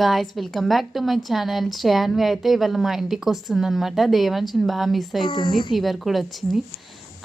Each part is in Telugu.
Guys welcome back to my channel. Shreyanvi అయితే ఇవాళ మా ఇంటికి వస్తుందన్నమాట. దేవాన్షిని బాగా మిస్ అవుతుంది, ఫీవర్ కూడా వచ్చింది.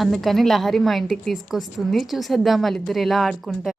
అందుకని లహరి మా ఇంటికి తీసుకొస్తుంది. చూసేద్దాం వాళ్ళిద్దరు ఎలా ఆడుకుంటారు.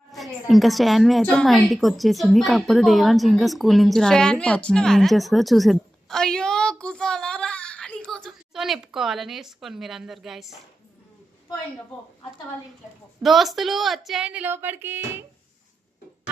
ఇంకా శ్రేయాన్వి అయితే మా ఇంటికి వచ్చేసింది. కాకపోతే దేవాన్షి ఇంకా స్కూల్ నుంచి రాలేదు. పాపం ఏం చేస్తుందో చూసేద్దాం. అయ్యో కూర్చోవాలా నిప్పుకోవాలని నేర్చుకోండి మీరు అందరు గాయస్. దోస్తులు వచ్చేయండి లోపలికి.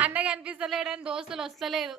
అన్న కనిపిస్తలేడని దోస్తులు వస్తలేదు.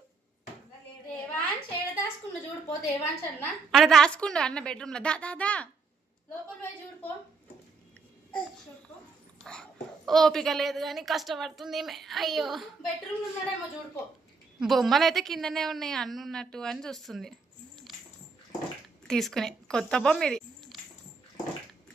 అక్కడ దాచుకుండు అన్న బెడ్రూమ్ లో. దాదా ఓపిక లేదు కానీ కష్టపడుతుంది. అయ్యో బెడ్రూమ్ ఉన్నాడేమో చూడిపో. బొమ్మలు అయితే కిందనే ఉన్నాయి అన్న ఉన్నట్టు అని చూస్తుంది. తీసుకునే కొత్త బొమ్మ ఇది,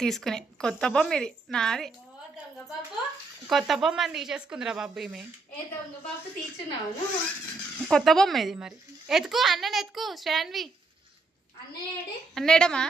తీసుకునే కొత్త బొమ్మ ఇది నాది. కొత్త బొమ్మ అని తీసేసుకుందిరా బాబు. ఈమె కొత్త బొమ్మ ఇది. మరి ఎత్తుకో అన్నని ఎత్తుకో శ్రాన్వి. అన్నేడమా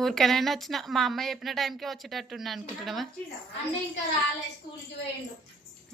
ఊరికనైనా వచ్చిన మా అమ్మాయి చెప్పిన టైంకి వచ్చేటట్టు అనుకుంటున్నామా.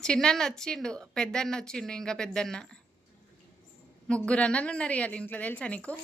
చిన్నన్న వచ్చిండు, పెద్దన్న వచ్చిండు, ఇంకా పెద్దన్న. ముగ్గురు అన్నలు ఉన్నారు ఇవాళ ఇంట్లో, తెలుసా నీకు?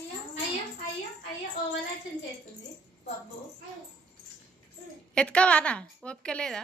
ఎత్తుకోవాలా ఓపిక లేదా?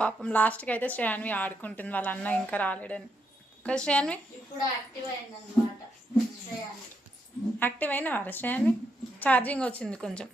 పాపం లాస్ట్కి అయితే శ్రేయాన్వి ఆడుకుంటుంది, వాళ్ళ అన్న ఇంకా రాలేడని కదా. శ్రేయాన్వి యాక్టివ్ అయిన వారా శ్రేయాన్వి? ఛార్జింగ్ వచ్చింది కొంచెం.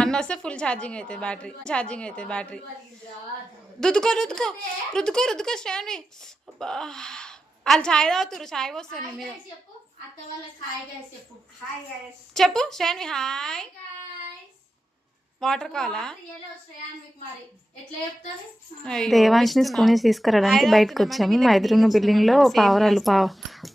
అన్న వస్తే ఫుల్ ఛార్జింగ్ అవుతుంది బ్యాటరీ. రుద్దుకో రుద్దుకో రుద్దుకో రుద్దుకో శ్రేయాన్వి. అబ్బా వాళ్ళు ఛాయ్ తాగుతారు, ఛాయ్ వస్తుంది మీద. చెప్పు శ్రేయాన్వి హాయ్. వాటర్ కావాలా? దేవాన్షిని స్కూల్ నుంచి తీసుకురావడానికి బయటకు వచ్చాము. మా ఎదురున్న బిల్డింగ్ లో పావురాలు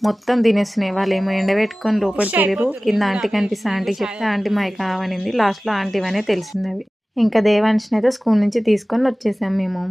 మొత్తం తినేస్తున్నాయి. వాళ్ళు ఏమో ఎండబెట్టుకొని లోపలికి వెళ్ళారు. కింద ఆంటీ కనిపిస్తే ఆంటీకి చెప్తే ఆంటీ మాకు కావనింది. లాస్ట్ లో ఆంటీ అనే తెలిసింది. ఇంకా దేవాన్షిని అయితే స్కూల్ నుంచి తీసుకొని వచ్చేసాం మేము.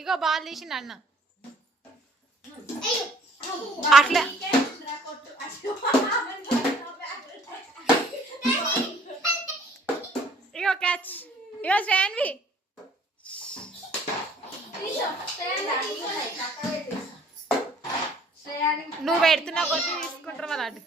ఇగో బాల్ తీసిండు అన్న. అట్లా ఇగో క్యాచ్. ఇగో శ్రేయాన్వి నువ్వు పెడుతున్నా కొద్ది తీసుకుంటారు వాళ్ళు. అటు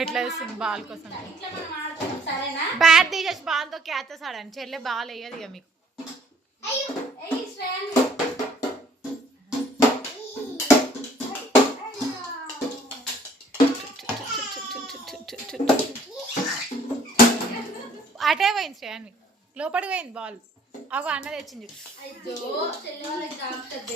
ఎట్లా వేస్తుంది బాల్ కోసం. బ్యాట్ తీసేసి బాల్ తో క్యాచెస్ ఆడండి. చెల్లె బాల్ వేయదు ఇక మీకు. అటే పోయింది శ్రేయాన్వి, లోపలికి పోయింది బాల్. అగో అన్న తెచ్చింది.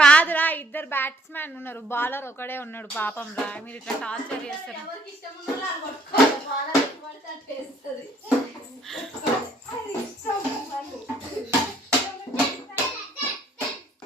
కాదురా, ఇద్దరు బ్యాట్స్మెన్ ఉన్నారు, బౌలర్ ఒకడే ఉన్నాడు. పాపం రా, మీరు ఇట్లా టార్చర్ చేస్తారు.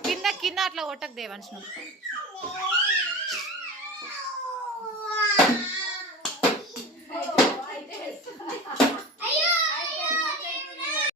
కింద కింద అట్లా కొట్టకు దేవాన్ష్.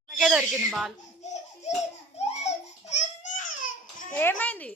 నాకే దొరికింది బాల్. ఏమైంది?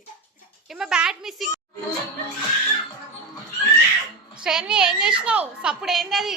ఏమో బ్యాట్ మిస్సింగ్. శ్రేణి ఏం చేసినావు? సప్పుడు ఏంది అది?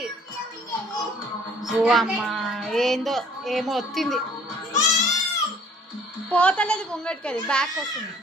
ఓ అమ్మా, ఏందో ఏమో వచ్చింది. పోతలేదు ముంగటికి, అది బ్యాక్ వస్తుంది.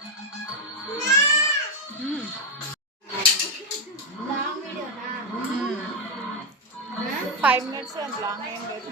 5 minutes లాంగ్ ఏం లేదు.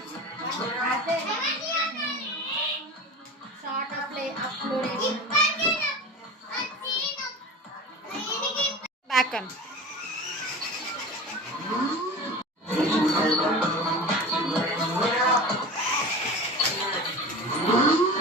బ్యాక్ అని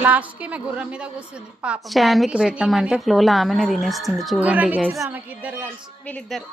లాస్ట్కి ఆమె గుర్రం మీద కూర్చుంది పాపం. శాన్వికి పెట్టామంటే ఫ్లోలో ఆమెనే తినేస్తుంది చూడండి గైస్. ఆమెకి ఇద్దరు కలిసి వీళ్ళిద్దరు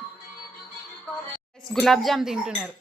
గులాబ్ జామ్ తింటున్నారు.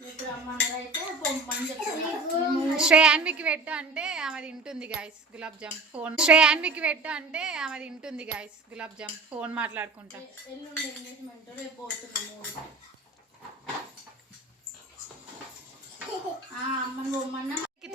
శ్రేయాన్వికి పెట్టు అంటే ఆమె తింటుంది గైస్ గులాబ్ జామ్. ఫోన్ శ్రేయాన్వికి పెట్టు అంటే ఆమె తింటుంది గైస్ గులాబ్ జామ్ ఫోన్ మాట్లాడుకుంటా.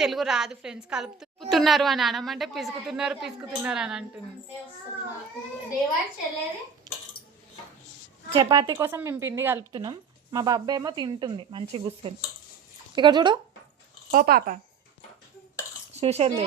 తెలుగు రాదు ఫ్రెండ్స్, కలుపుతున్నారు అని అనమంటే పిసుకుతున్నారు అని అంటుంది. చపాతీ కోసం మేము పిండి కలుపుతున్నాం. మా బాబు ఏమో తింటుంది మంచి కూర్చొని. ఇక్కడ చూడు ఓ పాప చూసేది.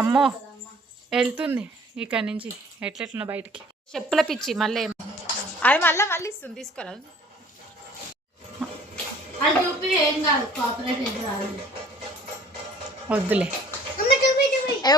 అమ్మో వెళ్తుంది ఇక్కడ నుంచి ఎట్లెట్లా బయటికి. చెప్పుల పిచ్చి మళ్ళీ ఏమో అది మళ్ళీ ఇస్తుంది తీసుకోరాదు. వద్దులే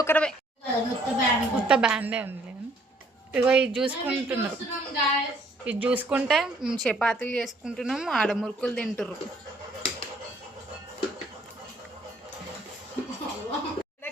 ఒకరవే కొత్త బ్యాండే ఉంది. ఇగో ఇది చూసుకుంటున్నారు, ఇది చూసుకుంటే మేము చపాతీలు చేసుకుంటున్నాము, ఆడ మురుకులు తింటుర్రు.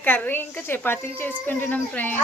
కర్రీ ఇంకా చపాతీలు చేసుకుంటున్నాం ఫ్రెండ్స్.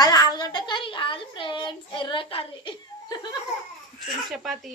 అది ఆలుగడ్డ కర్రీ కాదు ఫ్రెండ్స్, ఎర్ర కర్రీ. చపాతీ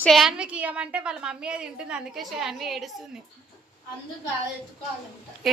శ్రేయాన్వికి ఇవ్వమంటే వాళ్ళ మమ్మీ అది తింటుంది, అందుకే శ్రేయాన్వి ఏడుస్తుంది.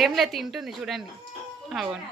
ఏం లేదు తింటుంది చూడండి. అవును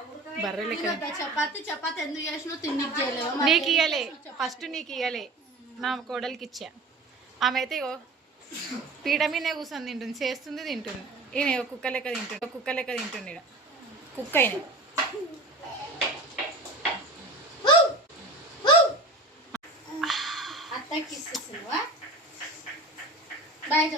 బర్రె లెక్క. చపాతి ఎందుకు చేసినా తిండికి చేయలేవు. నీకు ఇయ్యలే ఫస్ట్, నీకు ఇయ్యలే నా కోడలికి ఇచ్చా. ఆమె అయితే పీడ మీదే కూర్చొని తింటుంది, చేస్తుంది తింటుంది. ఈయన కుక్క లెక్క తింటుండే ఈడ కుక్క అయినా.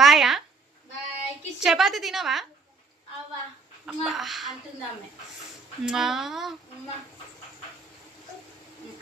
బాయా చపాతి తినవా?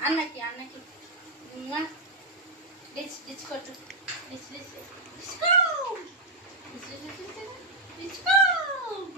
అన్నకి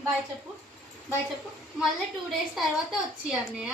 బాయ్ చెప్పు మళ్ళీ 2 days తర్వాత వచ్చి అన్నయ్య.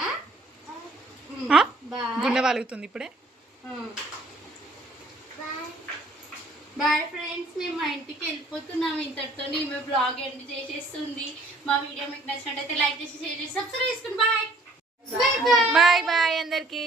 గుండె వాలుగుతుంది ఇప్పుడే. బాయ్ ఫ్రెండ్స్, మేము మా ఇంటికి వెళ్ళిపోతున్నాము. ఇంతటితో మేము బ్లాగ్ ఎండ్ చేసేస్తుంది. మా వీడియో మీకు నచ్చినట్టయితే లైక్ చేసి షేర్ చేసి సబ్స్క్రైబ్ చేసుకోండి. బాయ్ బాయ్ అందరికి.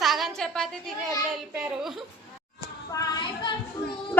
సగం చపాతీ తిని వెళ్ళిపోయారు.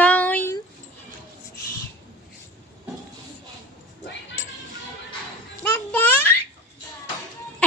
బాయ్.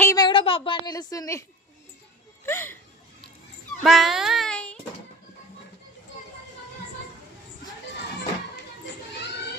ఈమె కూడా బాబా అని పిలుస్తుంది. Bye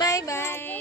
bye bye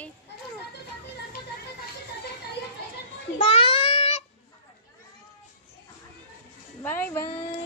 bye bye.